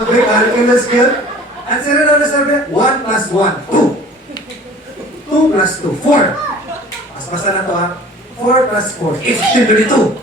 Okay, calculus yun. Answer na na sabi, 1 plus 1, 2. 2 plus 2, 4. Mas basta na to ha. 4 plus 4, 15, 22.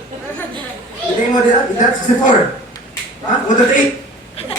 Hindi mo dito, ilan? 64. Ha? 128.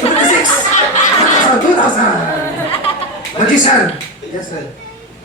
126. 2,000. Magician. Yes, sir.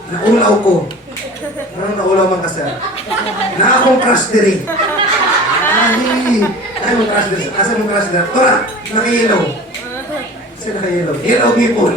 Naulaw ko. Anong naulaw man ka, sir? Na akong crush diri. Ay mong crush diri. Asa mong crush diri? Tora, naka-yellow. Kasi naka-yellow. Yellow people.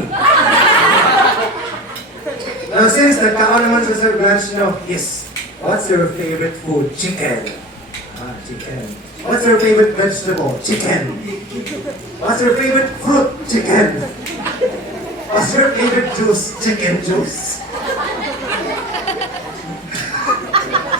Now, since nagkaon naman sa Sir Branch, yes. What's your favorite food? Chicken. Chicken. What's your favorite vegetable? Chicken. What's your favorite fruit? Chicken. What's your favorite juice? Chicken juice.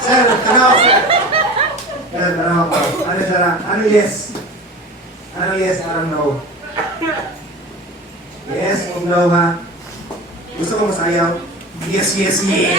Sir, tanaw. Sir, tanaw ko. Ano sara? Ano yes? Ano yes? Ano no? Yes, kung no ha? Gusto ko masayaw? Yes, yes, yes!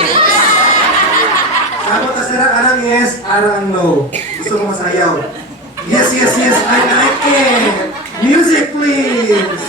Sabot na sira, anong yes, anong no? Gusto ko masayaw? Yes, yes, yes, I like it! Music, please!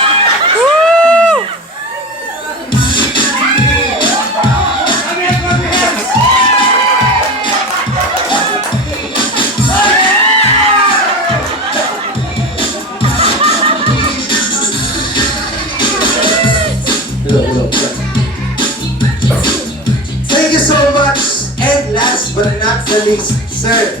Thank you so much. And last but not the least, sir,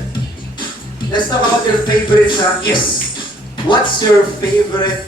let's talk about your favorites. Yes. What's your favorite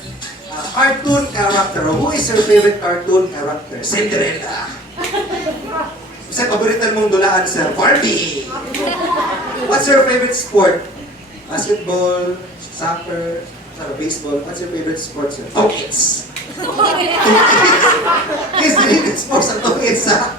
cartoon character? Who is your favorite cartoon character? Cinderella. Sa paboritan mong dulaan, sir? Barbie. What's your favorite sport? Basketball, soccer, baseball. What's your favorite sport, sir? Tokens. Kids, dili sports ang tokens, ha?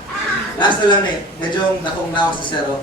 Last na lang eh, medyo nakong na ako sa zero.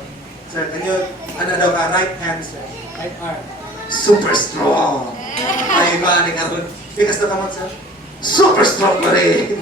Sir, can you, ano daw ka, right hand, sir? Right arm. Super strong. Ay, maaning ako. Bigas na kamot, sir? Super strong pa rin.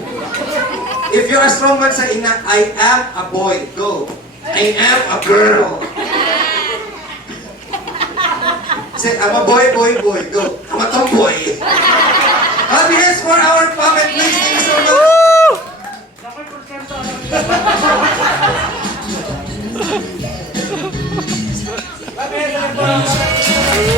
If you're a strong man sa ina, I am a boy. Go. I am a girl. Say, I'm a boy, boy, boy. Go. I'm a tomboy. Happiness for our family.